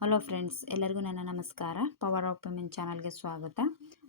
Hello friends, ಎಲ್ಲರಿಗೂ ನನ್ನ ನಮಸ್ಕಾರ. ಪವರ್ ಆಫ್ ವಿಮೆನ್ ಚಾನಲ್ಗೆ ಸ್ವಾಗತ.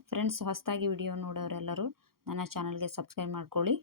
ಫ್ರೆಂಡ್ಸ್, ಹೊಸದಾಗಿ ವಿಡಿಯೋ ನೋಡೋರೆಲ್ಲರೂ ನನ್ನ ಚಾನಲ್ಗೆ ಸಬ್ಸ್ಕ್ರೈಬ್ ಮಾಡ್ಕೊಳ್ಳಿ.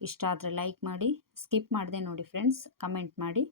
ಇಷ್ಟ ಆದರೆ ಲೈಕ್ ಮಾಡಿ, ಸ್ಕಿಪ್ ಮಾಡದೆ ನೋಡಿ ಫ್ರೆಂಡ್ಸ್, ಕಮೆಂಟ್ ಮಾಡಿ.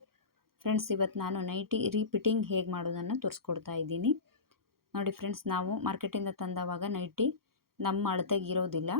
ಫ್ರೆಂಡ್ಸ್, ಇವತ್ತು ನಾನು ನೈಟಿ ರೀಫಿಟ್ಟಿಂಗ್ ಹೇಗೆ ಮಾಡೋದನ್ನು ತೋರಿಸ್ಕೊಡ್ತಾ ಇದ್ದೀನಿ. ನೋಡಿ ಫ್ರೆಂಡ್ಸ್, ನಾವು ಮಾರ್ಕೆಟಿಂದ ತಂದವಾಗ ನೈಟಿ ನಮ್ಮ ಅಳತೆಗೆ ಇರೋದಿಲ್ಲ.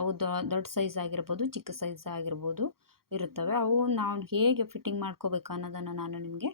ಅವು ದೊಡ್ಡ ಸೈಜ್ ಆಗಿರ್ಬೋದು, ಚಿಕ್ಕ ಸೈಜ್ ಆಗಿರ್ಬೋದು ಇರುತ್ತವೆ. ಅವು ನಾವು ಹೇಗೆ ಫಿಟ್ಟಿಂಗ್ ಮಾಡ್ಕೋಬೇಕು ಅನ್ನೋದನ್ನು ನಾನು ನಿಮಗೆ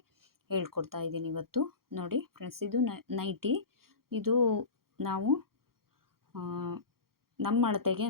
ಹೇಳ್ಕೊಡ್ತಾ ಇದ್ದೀನಿ ಇವತ್ತು. ನೋಡಿ ಫ್ರೆಂಡ್ಸ್, ಇದು ನೈಟಿ. ಇದು ನಾವು ನಮ್ಮ ಅಳತೆಗೆ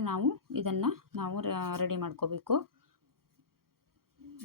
ಇದನ್ನು ನಾವು ರೆಡಿ ಮಾಡ್ಕೋಬೇಕು.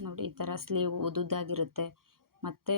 ನೋಡಿ, ಈ ಥರ ಸ್ಲೀವ್ ಉದ್ದುದ್ದಾಗಿರುತ್ತೆ ಮತ್ತು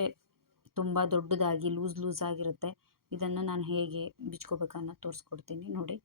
ತುಂಬ ದೊಡ್ಡದಾಗಿ ಲೂಸ್ ಆಗಿರುತ್ತೆ. ಇದನ್ನು ನಾನು ಹೇಗೆ ಬಿಚ್ಕೋಬೇಕನ್ನೋ ತೋರಿಸ್ಕೊಡ್ತೀನಿ. ನೋಡಿ,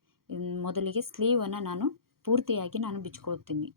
ಮೊದಲಿಗೆ ಸ್ಲೀವನ್ನು ನಾನು ಪೂರ್ತಿಯಾಗಿ ಬಿಚ್ಕೊಳ್ತೀನಿ.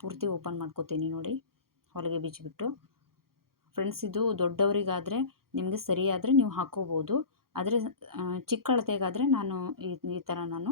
ಪೂರ್ತಿ ಓಪನ್ ಮಾಡ್ಕೋತೀನಿ. ನೋಡಿ, ಹೊಲಿಗೆ ಬಿಚ್ಚಿಬಿಟ್ಟು. ಫ್ರೆಂಡ್ಸ್, ಇದು ದೊಡ್ಡವರಿಗಾದರೆ ನಿಮಗೆ ಸರಿಯಾದರೆ ನೀವು ಹಾಕ್ಕೋಬೋದು. ಆದರೆ ಚಿಕ್ಕ ಅಳತೆಗಾದರೆ ಈ ಥರ ನಾನು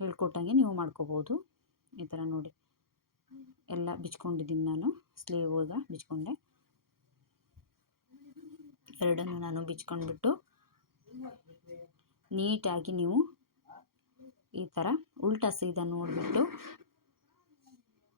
ಹೇಳ್ಕೊಟ್ಟಂಗೆ ನೀವು ಮಾಡ್ಕೋಬೋದು. ಈ ಥರ ನೋಡಿ, ಎಲ್ಲ ಬಿಚ್ಕೊಂಡಿದ್ದೀನಿ. ನಾನು ಸ್ಲೀವ್ ಈಗ ಬಿಚ್ಕೊಂಡೆ. ಎರಡನ್ನು ನಾನು ಬಿಚ್ಕೊಂಡ್ಬಿಟ್ಟು ನೀಟಾಗಿ ನೀವು ಈ ಥರ ಉಲ್ಟಾ ಸೀದಾ ನೋಡಿಬಿಟ್ಟು,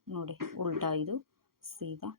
ನೋಡಿ ಉಲ್ಟಾ ಇದು ಸೀದಾ,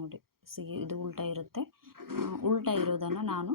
ನೋಡಿ ಇದು ಉಲ್ಟಾ ಇರುತ್ತೆ. ಉಲ್ಟಾ ಇರೋದನ್ನು ನಾನು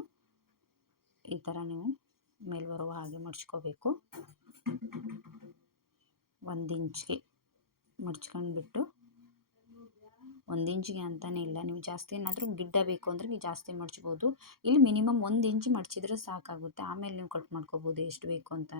ಈ ಥರ ನೀವು ಮೇಲ್ಬರುವ ಹಾಗೆ ಮಡ್ಚ್ಕೋಬೇಕು. 1 ಇಂಚ್ಗೆ ಮಡ್ಚ್ಕೊಂಡ್ಬಿಟ್ಟು, 1 ಇಂಚ್ಗೆ ಅಂತಲೇ ಇಲ್ಲ, ನೀವು ಜಾಸ್ತಿ ಏನಾದರೂ ಗಿಡ್ಡ ಬೇಕು ಅಂದರೆ ನೀವು ಜಾಸ್ತಿ ಮಡ್ಚ್ಬೋದು. ಇಲ್ಲಿ ಮಿನಿಮಮ್ 1 ಇಂಚ್ ಮಡ್ಚಿದ್ರೆ ಸಾಕಾಗುತ್ತೆ. ಆಮೇಲೆ ನೀವು ಕಟ್ ಮಾಡ್ಕೋಬೋದು, ಎಷ್ಟು ಬೇಕು ಅಂತ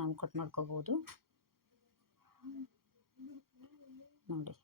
ನಾವು ಕಟ್ ಮಾಡ್ಕೋಬೋದು. ನೋಡಿ,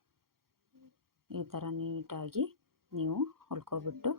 ಈ ಥರ ನೀಟಾಗಿ ನೀವು ಹೊಲ್ಕೊಬಿಟ್ಟು,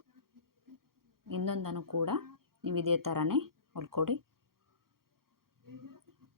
ಇನ್ನೊಂದನ್ನು ಕೂಡ ನೀವು ಇದೇ ಥರನೇ ಹೊಲ್ಕೊಡಿ.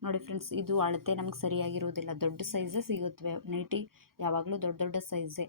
ನೋಡಿ ಫ್ರೆಂಡ್ಸ್, ಇದು ಅಳತೆ ನಮಗೆ ಸರಿಯಾಗಿರೋದಿಲ್ಲ. ದೊಡ್ಡ ಸೈಜೇ ಸಿಗುತ್ತವೆ ನೈಟಿ, ಯಾವಾಗಲೂ ದೊಡ್ಡ ಸೈಜೇ.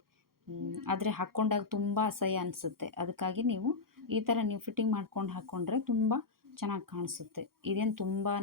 ಆದರೆ ಹಾಕ್ಕೊಂಡಾಗ ತುಂಬ ಅಸಹ್ಯ ಅನಿಸುತ್ತೆ. ಅದಕ್ಕಾಗಿ ನೀವು ಈ ಥರ ನೀವು ಫಿಟ್ಟಿಂಗ್ ಮಾಡ್ಕೊಂಡು ಹಾಕ್ಕೊಂಡ್ರೆ ತುಂಬ ಚೆನ್ನಾಗಿ ಕಾಣಿಸುತ್ತೆ. ಇದೇನು ತುಂಬಾ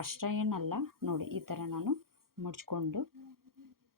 ಕಷ್ಟ ಏನಲ್ಲ. ನೋಡಿ, ಈ ಥರ ನಾನು ಮಡ್ಚ್ಕೊಂಡು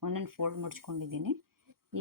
ಒಂದೊಂದು ಫೋಲ್ಡ್ ಮಡ್ಚ್ಕೊಂಡಿದ್ದೀನಿ.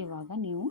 ಇವಾಗ ನೀವು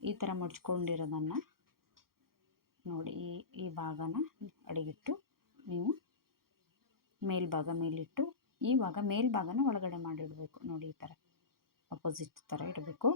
ಈ ಥರ ಮಡ್ಚ್ಕೊಂಡಿರೋದನ್ನು ನೋಡಿ, ಈ ಭಾಗನ ಅಡಿಗಿಟ್ಟು ನೀವು ಮೇಲ್ಭಾಗ ಮೇಲಿಟ್ಟು, ಇವಾಗ ಮೇಲ್ಭಾಗನ ಒಳಗಡೆ ಮಾಡಿಡಬೇಕು. ನೋಡಿ, ಈ ಥರ ಅಪೋಸಿಟ್ ಥರ ಇಡಬೇಕು.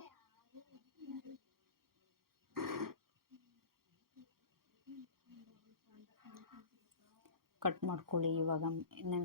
ಕಟ್ ಮಾಡ್ಕೊಳ್ಳಿ. ಇವಾಗ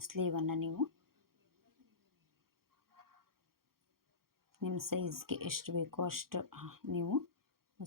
ಸ್ಲೀವನ್ನು ನೀವು ನಿಮ್ಮ ಸೈಜ್ಗೆ ಎಷ್ಟು ಬೇಕೋ ಅಷ್ಟು ನೀವು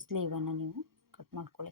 ಸ್ಲೀವನ್ನು ನೀವು ಕಟ್ ಮಾಡ್ಕೊಳ್ಳಿ.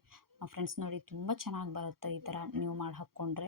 ಫ್ರೆಂಡ್ಸ್, ನೋಡಿ ತುಂಬ ಚೆನ್ನಾಗಿ ಬರುತ್ತೆ ಈ ಥರ ನೀವು ಮಾಡಿ ಹಾಕ್ಕೊಂಡ್ರೆ.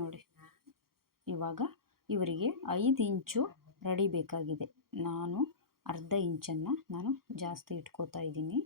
ನೋಡಿ, ಇವಾಗ ಇವರಿಗೆ 5 ಇಂಚು ರೆಡಿ ಬೇಕಾಗಿದೆ. ನಾನು ಅರ್ಧ ಇಂಚನ್ನು ಜಾಸ್ತಿ ಇಟ್ಕೋತಾ ಇದ್ದೀನಿ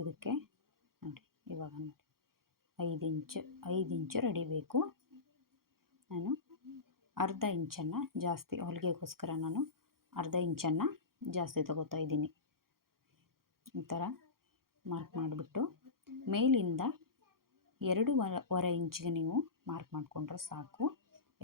ಇದಕ್ಕೆ. ನೋಡಿ, ಇವಾಗ ನೋಡಿ 5 ಇಂಚು ರೆಡಿ ಬೇಕು. ನಾನು ಅರ್ಧ ಇಂಚನ್ನು ಜಾಸ್ತಿ, ಹೊಲಿಗೆಗೋಸ್ಕರ ನಾನು ಅರ್ಧ ಇಂಚನ್ನು ಜಾಸ್ತಿ ತಗೋತಾ ಇದ್ದೀನಿ. ಈ ಥರ ಮಾರ್ಕ್ ಮಾಡಿಬಿಟ್ಟು ಮೇಲಿಂದ 2.25 ಇಂಚಿಗೆ ನೀವು ಮಾರ್ಕ್ ಮಾಡಿಕೊಂಡ್ರೆ ಸಾಕು.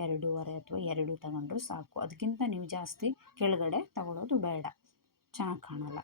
2.25 ಅಥವಾ 2 ತಗೊಂಡ್ರೂ ಸಾಕು. ಅದಕ್ಕಿಂತ ನೀವು ಜಾಸ್ತಿ ಕೆಳಗಡೆ ತಗೊಳ್ಳೋದು ಬೇಡ, ಚೆನ್ನಾಗಿ ಕಾಣಲ್ಲ.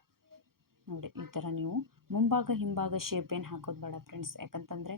ನೋಡಿ, ಈ ಥರ ನೀವು ಮುಂಭಾಗ ಹಿಂಭಾಗ ಶೇಪ್ ಏನು ಹಾಕೋದು ಬೇಡ ಫ್ರೆಂಡ್ಸ್. ಯಾಕಂತಂದರೆ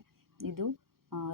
ಇದು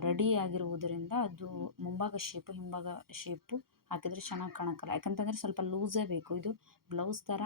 ರೆಡಿ ಆಗಿರುವುದರಿಂದ ಅದು ಮುಂಭಾಗ ಶೇಪು ಹಿಂಭಾಗ ಶೇಪು ಹಾಕಿದರೆ ಚೆನ್ನಾಗಿ ಕಾಣೋಕ್ಕಲ್ಲ. ಯಾಕಂತಂದರೆ ಸ್ವಲ್ಪ ಲೂಸೇ ಬೇಕು. ಇದು ಬ್ಲೌಸ್ ಥರ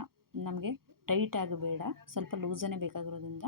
ನಮಗೆ ಟೈಟ್ ಆಗಬೇಡ, ಸ್ವಲ್ಪ ಲೂಸನೇ ಬೇಕಾಗಿರೋದ್ರಿಂದ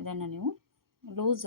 ಇದನ್ನು ನೀವು ಲೂಸ್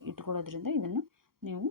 ಇಟ್ಕೊಳ್ಳೋದ್ರಿಂದ ಇದನ್ನು ನೀವು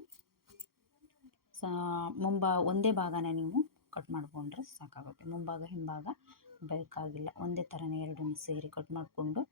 ಒಂದೇ ಭಾಗನ ನೀವು ಕಟ್ ಮಾಡಿಕೊಂಡ್ರೆ ಸಾಕಾಗುತ್ತೆ. ಮುಂಭಾಗ ಹಿಂಭಾಗ ಬೇಕಾಗಿಲ್ಲ. ಒಂದೇ ಥರನೇ ಎರಡನ್ನು ಸೇರಿ ಕಟ್ ಮಾಡಿಕೊಂಡು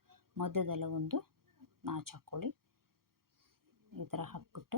ಮಧ್ಯದಲ್ಲ ಒಂದು ನಾಚು ಹಾಕ್ಕೊಳ್ಳಿ. ಈ ಥರ ಹಾಕ್ಬಿಟ್ಟು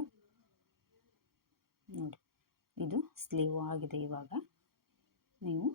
ನೋಡಿ, ಇದು ಸ್ಲೀವ್ ಆಗಿದೆ. ಇವಾಗ ನೀವು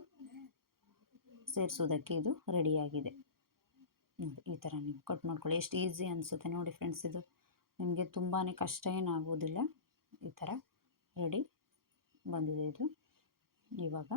ಸೇರಿಸೋದಕ್ಕೆ ಇದು ರೆಡಿಯಾಗಿದೆ. ನೋಡಿ, ಈ ಥರ ನೀವು ಕಟ್ ಮಾಡ್ಕೊಳ್ಳಿ. ಎಷ್ಟು ಈಸಿ ಅನಿಸುತ್ತೆ ನೋಡಿ ಫ್ರೆಂಡ್ಸ್. ಇದು ನಿಮಗೆ ತುಂಬಾ ಕಷ್ಟ ಏನಾಗೋದಿಲ್ಲ. ಈ ಥರ ರೆಡಿ ಬಂದಿದೆ ಇದು. ಇವಾಗ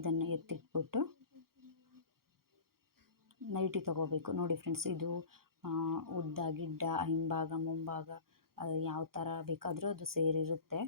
ಇದನ್ನು ಎತ್ತಿಟ್ಬಿಟ್ಟು ನೈಟಿ ತೊಗೋಬೇಕು. ನೋಡಿ ಫ್ರೆಂಡ್ಸ್, ಇದು ಉದ್ದ ಗಿಡ್ಡ ಹಿಂಭಾಗ ಮುಂಭಾಗ ಅದು ಯಾವ ಥರ ಬೇಕಾದರೂ ಅದು ಸೇರಿರುತ್ತೆ.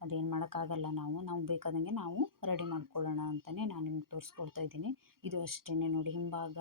ಅದೇನು ಮಾಡೋಕ್ಕಾಗಲ್ಲ. ನಾವು ಬೇಕಾದಂಗೆ ನಾವು ರೆಡಿ ಮಾಡ್ಕೊಳ್ಳೋಣ ಅಂತಲೇ ನಾನು ನಿಮ್ಗೆ ತೋರಿಸ್ಕೊಡ್ತಾ ಇದ್ದೀನಿ. ಇದು ಅಷ್ಟೇ ನೋಡಿ, ಹಿಂಭಾಗ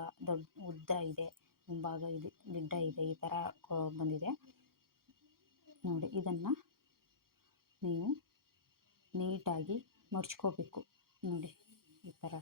ಉದ್ದ ಇದೆ, ಮುಂಭಾಗ ಇದೆ, ಗಿಡ್ಡ ಇದೆ, ಈ ಥರ ಬಂದಿದೆ ನೋಡಿ. ಇದನ್ನು ನೀವು ನೀಟಾಗಿ ಮಡ್ಚ್ಕೋಬೇಕು ನೋಡಿ. ಈ ಥರ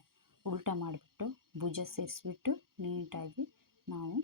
ಉಲ್ಟಾ ಮಾಡಿಬಿಟ್ಟು ಭುಜ ಸೇರಿಸ್ಬಿಟ್ಟು ನೀಟಾಗಿ ನಾವು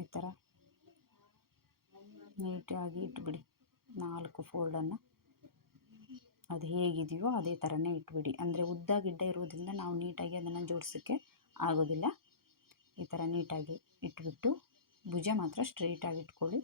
ಈ ಥರ ನೀಟಾಗಿ ಇಟ್ಬಿಡಿ. 4 ಫೋಲ್ಡನ್ನು ಅದು ಹೇಗಿದೆಯೋ ಅದೇ ಥರನೇ ಇಟ್ಬಿಡಿ. ಅಂದರೆ ಉದ್ದ ಗಿಡ್ಡ ಇರೋದ್ರಿಂದ ನಾವು ನೀಟಾಗಿ ಅದನ್ನು ಜೋಡಿಸೋಕ್ಕೆ ಆಗೋದಿಲ್ಲ. ಈ ಥರ ನೀಟಾಗಿ ಇಟ್ಬಿಟ್ಟು ಭುಜ ಮಾತ್ರ ಸ್ಟ್ರೈಟಾಗಿ ಇಟ್ಕೊಳ್ಳಿ.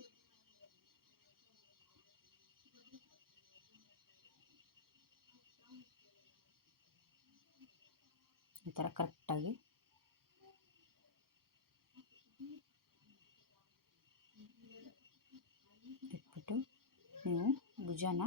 ಈ ಥರ ಕರೆಕ್ಟಾಗಿ ಇಟ್ಬಿಟ್ಟು ನೀವು ಭುಜನ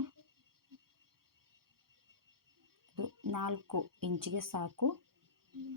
4 ಇಂಚಿಗೆ ಸಾಕು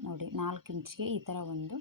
ನೋಡಿ. 4 ಇಂಚಿಗೆ ಈ ಥರ ಒಂದು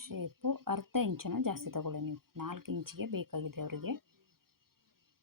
ಶೇಪು. ಅರ್ಧ ಇಂಚನ್ನು ಜಾಸ್ತಿ ತಗೊಳ್ಳಿ ನೀವು. 4 ಇಂಚಿಗೆ ಬೇಕಾಗಿದೆ ಅವರಿಗೆ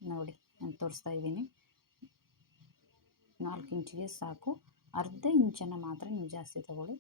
ನೋಡಿ. ನಾನು ತೋರಿಸ್ತಾ ಇದ್ದೀನಿ. 4 ಇಂಚಿಗೆ ಸಾಕು. ಅರ್ಧ ಇಂಚನ್ನು ಮಾತ್ರ ನೀವು ಜಾಸ್ತಿ ತಗೊಳ್ಳಿ.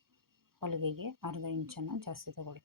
ಹೊಲಿಗೆಗೆ ಅರ್ಧ ಇಂಚನ್ನು ಜಾಸ್ತಿ ತಗೊಳ್ಳಿ.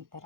ಈ ಥರ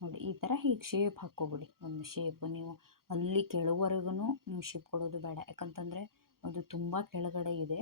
ನೋಡಿ. ಈ ಥರ ಹೀಗೆ ಶೇಪ್ ಹಾಕ್ಕೊಬಿಡಿ. ಒಂದು ಶೇಪ್ ನೀವು ಅಲ್ಲಿ ಕೆಳವರೆಗೂ ನೀವು ಶೇಪ್ ಕೊಡೋದು ಬೇಡ. ಯಾಕಂತಂದರೆ ಅದು ತುಂಬ ಕೆಳಗಡೆ ಇದೆ.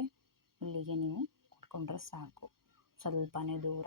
ಇಲ್ಲಿಗೆ ನೀವು ಕೊಟ್ಕೊಂಡ್ರೆ ಸಾಕು, ಸ್ವಲ್ಪನೇ ದೂರ.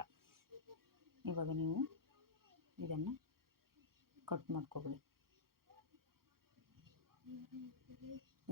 ಇವಾಗ ನೀವು ಇದನ್ನು ಕಟ್ ಮಾಡ್ಕೊಬಿಡಿ.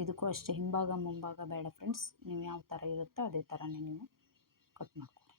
ಇದಕ್ಕೂ ಅಷ್ಟೇ ಹಿಂಭಾಗ ಮುಂಭಾಗ ಬೇಡ ಫ್ರೆಂಡ್ಸ್. ನೀವು ಯಾವ ಥರ ಇರುತ್ತೋ ಅದೇ ಥರನೇ ನೀವು ಕಟ್ ಮಾಡ್ಕೊಳ್ಳಿ.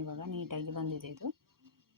ಇವಾಗ ನೀಟಾಗಿ ಬಂದಿದೆ ಇದು.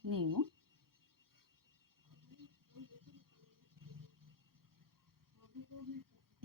ನೀವು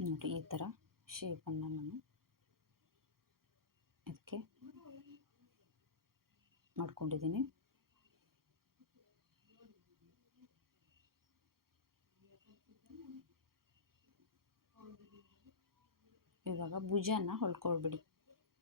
ನೋಡಿ ಈ ಥರ ಶೇಪನ್ನು ನಾನು ಇದಕ್ಕೆ ಮಾಡ್ಕೊಂಡಿದ್ದೀನಿ. ಇವಾಗ ಭುಜನ ಹೊಲ್ಕೊಳ್ಬಿಡಿ.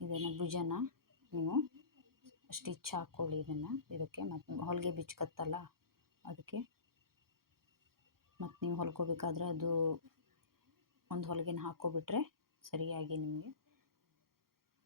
ಇದನ್ನು ಭುಜನ ನೀವು ಸ್ಟಿಚ್ ಹಾಕ್ಕೊಳ್ಳಿ. ಇದಕ್ಕೆ ಮತ್ತು ಹೊಲಿಗೆ ಬಿಚ್ಕತ್ತಲ್ಲ ಅದಕ್ಕೆ. ಮತ್ತು ನೀವು ಹೊಲ್ಕೋಬೇಕಾದ್ರೆ ಅದು ಒಂದು ಹೊಲಿಗೆನ ಹಾಕ್ಕೊಬಿಟ್ರೆ ಸರಿಯಾಗಿ ನಿಮಗೆ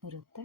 ಇರುತ್ತೆ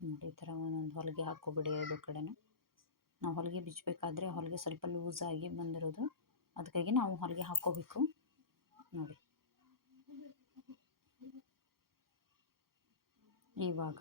ನೋಡಿ. ಈ ಥರ ಒಂದೊಂದು ಹೊಲಿಗೆ ಹಾಕ್ಕೊಬಿಡಿ 2 ಕಡೆನೂ. ನಾವು ಹೊಲಿಗೆ ಬಿಚ್ಚಬೇಕಾದ್ರೆ ಹೊಲಿಗೆ ಸ್ವಲ್ಪ ಲೂಸಾಗಿ ಬಂದಿರೋದು, ಅದಕ್ಕಾಗಿ ನಾವು ಹೊಲಿಗೆ ಹಾಕ್ಕೋಬೇಕು ನೋಡಿ. ಇವಾಗ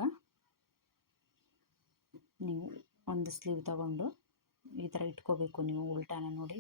ನೀವು ಒಂದು ಸ್ಲೀವ್ ತಗೊಂಡು ಈ ಥರ ಇಟ್ಕೋಬೇಕು ನೀವು. ಉಲ್ಟಾನ ನೋಡಿ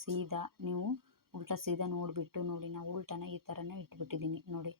ಸೀದಾ ನೀವು ಉಲ್ಟಾ ಸೀದಾ ನೋಡಿಬಿಟ್ಟು ನೋಡಿ. ನಾವು ಉಲ್ಟಾನ ಈ ಥರನೇ ಇಟ್ಬಿಟ್ಟಿದ್ದೀನಿ ನೋಡಿ.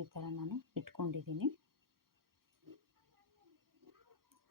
ಈ ಥರ ನಾನು ಇಟ್ಕೊಂಡಿದ್ದೀನಿ.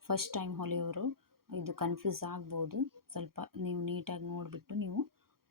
ಫಸ್ಟ್ ಟೈಮ್ ಹೊಲಿಯೋರು ಇದು ಕನ್ಫ್ಯೂಸ್ ಆಗ್ಬೋದು ಸ್ವಲ್ಪ. ನೀವು ನೀಟಾಗಿ ನೋಡಿಬಿಟ್ಟು ನೀವು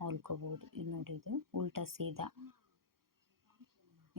ಹೊಲ್ಕೋಬೋದು. ಇದು ನೋಡಿ, ಇದು ಉಲ್ಟಾ ಸೀದಾ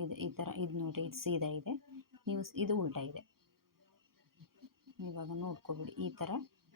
ಇದೆ. ಈ ಥರ ಇದು ನೋಡಿ, ಇದು ಸೀದಾ ಇದೆ, ನೀವು ಇದು ಉಲ್ಟಾ ಇದೆ. ಇವಾಗ ನೋಡ್ಕೊಬಿಡಿ. ಈ ಥರ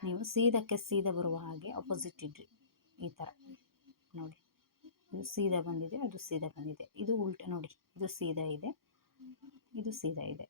ನೀವು ಸೀದಕ್ಕೆ ಸೀದಾ ಬರುವ ಹಾಗೆ ಅಪೋಸಿಟ್ ಇಡ್ರಿ. ಈ ಥರ ನೋಡಿ. ಇದು ಸೀದಾ ಬಂದಿದೆ, ಅದು ಸೀದಾ ಬಂದಿದೆ. ಇದು ಉಲ್ಟಾ ನೋಡಿ. ಇದು ಸೀದಾ ಇದೆ, ಇದು ಸೀದಾ ಇದೆ.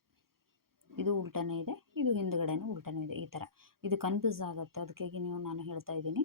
ಇದು ಉಲ್ಟಾನೇ ಇದೆ, ಇದು ಹಿಂದುಗಡೆನೂ ಉಲ್ಟಾನೇ ಇದೆ. ಈ ಥರ ಇದು ಕನ್ಫ್ಯೂಸ್ ಆಗುತ್ತೆ. ಅದಕ್ಕಾಗಿ ನಾನು ಹೇಳ್ತಾ ಇದ್ದೀನಿ.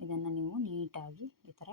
ಇದನ್ನು ನೀವು ನೀಟಾಗಿ ಈ ಥರ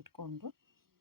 ಇಟ್ಕೊಂಡು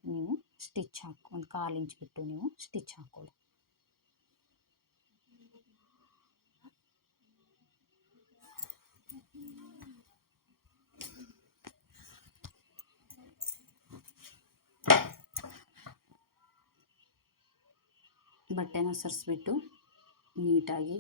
ನೀವು ಸ್ಟಿಚ್ ಒಂದು 1/4 ಇಂಚ್ ಬಿಟ್ಟು ನೀವು ಸ್ಟಿಚ್ ಹಾಕ್ಕೊಳ್ಳಿ. ಬಟ್ಟೆನ ಸರಿಸ್ಬಿಟ್ಟು ನೀಟಾಗಿ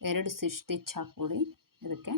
2 ಸ್ಟಿಚ್ ಹಾಕ್ಬಿಡಿ ಇದಕ್ಕೆ.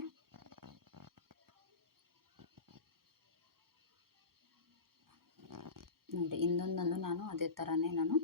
ನೋಡಿ, ಇನ್ನೊಂದನ್ನು ನಾನು ಅದೇ ಥರನೇ ನಾನು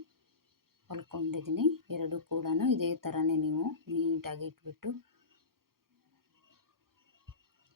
ಹೊಲ್ಕೊಂಡಿದ್ದೀನಿ. 2 ಕೂಡ ಇದೇ ಥರನೇ ನೀವು ನೀಟಾಗಿ ಇಟ್ಬಿಟ್ಟು.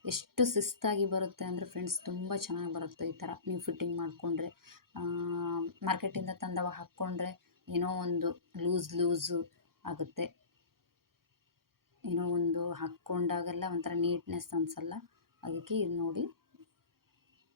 ಎಷ್ಟು ಶಿಸ್ತಾಗಿ ಬರುತ್ತೆ ಅಂದರೆ ಫ್ರೆಂಡ್ಸ್, ತುಂಬ ಚೆನ್ನಾಗಿ ಬರುತ್ತೆ. ಈ ಥರ ನೀವು ಫಿಟ್ಟಿಂಗ್ ಮಾಡಿಕೊಂಡ್ರೆ, ಮಾರ್ಕೆಟಿಂದ ತಂದವ ಹಾಕ್ಕೊಂಡ್ರೆ ಏನೋ ಒಂದು ಲೂಸು ಆಗುತ್ತೆ. ಏನೋ ಒಂದು ಹಾಕ್ಕೊಂಡಾಗೆಲ್ಲ ಒಂಥರ ನೀಟ್ನೆಸ್ ಅನಿಸಲ್ಲ. ಅದಕ್ಕೆ ಇದು ನೋಡಿ,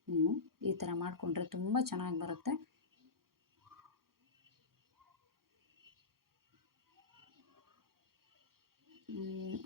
ನೀವು ಈ ಥರ ಮಾಡಿಕೊಂಡ್ರೆ ತುಂಬ ಚೆನ್ನಾಗಿ ಬರುತ್ತೆ.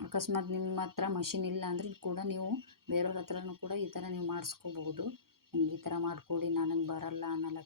ಅಕಸ್ಮಾತ್ ನಿಮ್ಮ ಹತ್ರ ಮಷಿನ್ ಇಲ್ಲ ಅಂದರೆ ಕೂಡ ನೀವು ಬೇರೆಯವ್ರ ಹತ್ರನೂ ಕೂಡ ಈ ಥರ ನೀವು ಮಾಡಿಸ್ಕೋಬಹುದು. ನಿಮ್ಗೆ ಈ ಥರ ಮಾಡಿಕೊಡಿ ನನಗೆ ಬರಲ್ಲ ಅನ್ನಲ್ಲ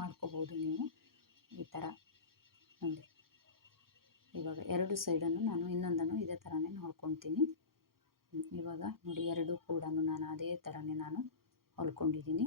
ಮಾಡ್ಕೋಬೋದು ನೀವು ಈ ಥರ ನೋಡಿ. ಇವಾಗ ಎರಡು ಸೈಡನ್ನು ನಾನು ಇನ್ನೊಂದನ್ನು ಇದೇ ಥರನೇ ನೋಡ್ಕೊತೀನಿ. ಇವಾಗ ನೋಡಿ ಎರಡೂ ಕೂಡ ನಾನು ಅದೇ ಥರನೇ ನಾನು ಹೊಲ್ಕೊಂಡಿದ್ದೀನಿ.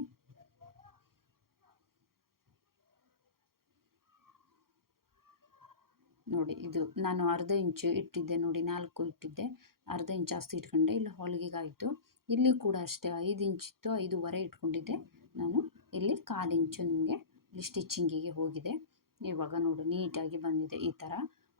ನೋಡಿ ಇದು ನಾನು ಅರ್ಧ ಇಂಚು ಇಟ್ಟಿದ್ದೆ ನೋಡಿ, 4 ಇಟ್ಟಿದ್ದೆ, ಅರ್ಧ ಇಂಚು ಜಾಸ್ತಿ ಇಟ್ಕೊಂಡೆ, ಇಲ್ಲಿ ಹೊಲಿಗೆಗಾಯಿತು. ಇಲ್ಲಿ ಕೂಡ ಅಷ್ಟೇ 5 ಇಂಚಿತ್ತು, 5.5 ಇಟ್ಕೊಂಡಿದ್ದೆ ನಾನು. ಇಲ್ಲಿ 1/4 ಇಂಚು ನಿಮಗೆ ಇಲ್ಲಿ ಸ್ಟಿಚ್ಚಿಂಗಿಗೆ ಹೋಗಿದೆ. ಇವಾಗ ನೋಡಿ ನೀಟಾಗಿ ಬಂದಿದೆ ಈ ಥರ.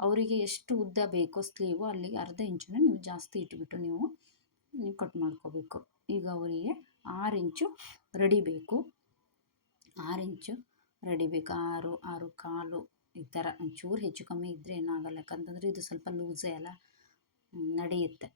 ಅವರಿಗೆ ಎಷ್ಟು ಉದ್ದ ಬೇಕೋ ಸ್ಲೀವು ಅಲ್ಲಿಗೆ ಅರ್ಧ ಇಂಚನ್ನ ನೀವು ಜಾಸ್ತಿ ಇಟ್ಬಿಟ್ಟು ನೀವು ಕಟ್ ಮಾಡ್ಕೋಬೇಕು. ಈಗ ಅವರಿಗೆ 6 ಇಂಚು ರೆಡಿ ಬೇಕು, 6 ಇಂಚು ರೆಡಿ ಬೇಕು, 6, 6.25 ಈ ಥರ. ಒಂಚೂರು ಹೆಚ್ಚು ಕಮ್ಮಿ ಇದ್ದರೆ ಏನಾಗಲ್ಲ, ಯಾಕಂತಂದರೆ ಇದು ಸ್ವಲ್ಪ ಲೂಸೇ ಅಲ್ಲ, ನಡೆಯುತ್ತೆ.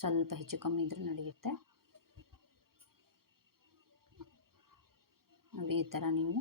ಸ್ವಲ್ಪ ಹೆಚ್ಚು ಕಮ್ಮಿ ಇದ್ದರೆ ನಡೆಯುತ್ತೆ. ಈ ಥರ ನೀವು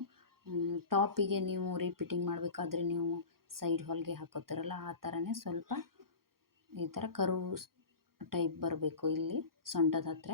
ಟಾಪಿಗೆ ನೀವು ರಿಪೀಟಿಂಗ್ ಮಾಡಬೇಕಾದ್ರೆ ನೀವು ಸೈಡ್ ಹೊಲಿಗೆ ಹಾಕೋತಾರಲ್ಲ ಆ ಥರನೇ ಸ್ವಲ್ಪ ಈ ಥರ ಕರ್ವ್ ಟೈಪ್ ಬರಬೇಕು. ಇಲ್ಲಿ ಸೊಂಟದ ಹತ್ರ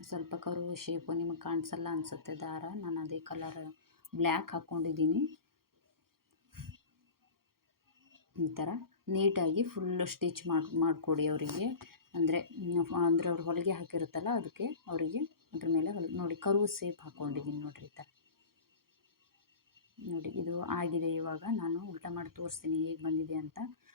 ಸ್ವಲ್ಪ ಕರ್ವ್ ಶೇಪು ನಿಮಗೆ ಕಾಣಿಸಲ್ಲ ಅನಿಸುತ್ತೆ ದಾರ. ನಾನು ಅದೇ ಕಲರ್ ಬ್ಲ್ಯಾಕ್ ಹಾಕ್ಕೊಂಡಿದ್ದೀನಿ. ಈ ಥರ ನೀಟಾಗಿ ಫುಲ್ಲು ಸ್ಟಿಚ್ ಮಾಡಿಕೊಡಿ ಅವರಿಗೆ. ಅಂದರೆ ಅವ್ರು ಹೊಲಿಗೆ ಹಾಕಿರುತ್ತಲ್ಲ ಅದಕ್ಕೆ ಅವರಿಗೆ ಅದ್ರ ಮೇಲೆ ನೋಡಿ ಕರ್ವ್ ಶೇಪ್ ಹಾಕ್ಕೊಂಡಿದ್ದೀನಿ ನೋಡಿರಿ ಈ ಥರ. ನೋಡಿ ಇದು ಆಗಿದೆ. ಇವಾಗ ನಾನು ಉಲ್ಟಾ ಮಾಡಿ ತೋರಿಸ್ತೀನಿ ಹೇಗೆ ಬಂದಿದೆ ಅಂತ.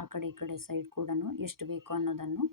ಆ ಕಡೆ ಈ ಕಡೆ ಸೈಡ್ ಕೂಡ ಎಷ್ಟು ಬೇಕು ಅನ್ನೋದನ್ನು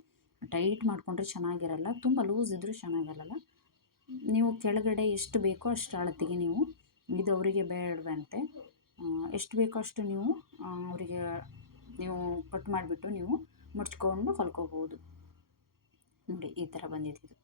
ಟೈಟ್ ಮಾಡಿಕೊಂಡ್ರೆ ಚೆನ್ನಾಗಿರಲ್ಲ, ತುಂಬ ಲೂಸ್ ಇದ್ದರೂ ಚೆನ್ನಾಗಿರಲ್ಲ. ನೀವು ಕೆಳಗಡೆ ಎಷ್ಟು ಬೇಕೋ ಅಷ್ಟು ಅಳತೆಗೆ ನೀವು, ಇದು ಅವರಿಗೆ ಬೇಡವಂತೆ, ಎಷ್ಟು ಬೇಕೋ ಅಷ್ಟು ನೀವು ಅವರಿಗೆ ನೀವು ಕಟ್ ಮಾಡಿಬಿಟ್ಟು ನೀವು ಮುಡ್ಚ್ಕೊಂಡು ಹೊಲ್ಕೋಬೋದು. ನೋಡಿ ಈ ಥರ ಬಂದಿದೆ ಇದು.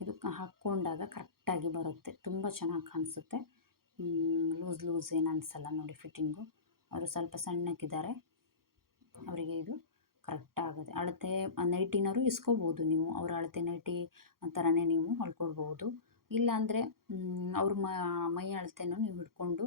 ಇದು ಹಾಕ್ಕೊಂಡಾಗ ಕರೆಕ್ಟಾಗಿ ಬರುತ್ತೆ, ತುಂಬ ಚೆನ್ನಾಗಿ ಕಾಣಿಸುತ್ತೆ. ಲೂಸ್ ಏನು ಅನಿಸಲ್ಲ ನೋಡಿ ಫಿಟ್ಟಿಂಗು. ಅವರು ಸ್ವಲ್ಪ ಸಣ್ಣಕ್ಕಿದ್ದಾರೆ, ಅವರಿಗೆ ಇದು ಕರೆಕ್ಟ್ ಆಗುತ್ತೆ. ಅಳತೆ ನೈಟಿನವರು ಇಸ್ಕೋಬೋದು ನೀವು, ಅವರ ಅಳತೆ ನೈಟಿ ಥರನೇ ನೀವು ಹೊಲ್ಕೊಡ್ಬೋದು. ಇಲ್ಲಾಂದರೆ ಅವ್ರ ಮೈ ಅಳತೆನೂ ನೀವು ಹಿಡ್ಕೊಂಡು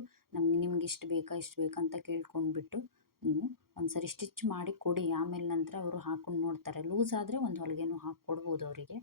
ನಿಮ್ಗೆ ಇಷ್ಟು ಬೇಕಾ ಅಂತ ಕೇಳ್ಕೊಂಡ್ಬಿಟ್ಟು ನೀವು ಒಂದು ಸರಿ ಸ್ಟಿಚ್ ಮಾಡಿ ಕೊಡಿ. ಆಮೇಲೆ ನಂತರ ಅವರು ಹಾಕ್ಕೊಂಡು ನೋಡ್ತಾರೆ. ಲೂಸ್ ಆದರೆ ಒಂದು ಹೊಲಿಗೆನೂ ಹಾಕ್ಕೊಡ್ಬೋದು ಅವರಿಗೆ.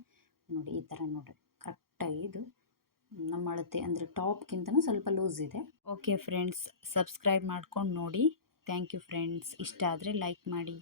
ನೋಡಿ ಈ ಥರ ನೋಡಿ ಕರೆಕ್ಟಾಗಿ ಇದು ನಮ್ಮ ಅಳತೆ, ಅಂದರೆ ಟಾಪ್ಗಿಂತನೂ ಸ್ವಲ್ಪ ಲೂಸ್ ಇದೆ. ಓಕೆ ಫ್ರೆಂಡ್ಸ್, ಸಬ್ಸ್ಕ್ರೈಬ್ ಮಾಡ್ಕೊಂಡು ನೋಡಿ. Thank you friends. ಇಷ್ಟ ಆದರೆ ಲೈಕ್ ಮಾಡಿ.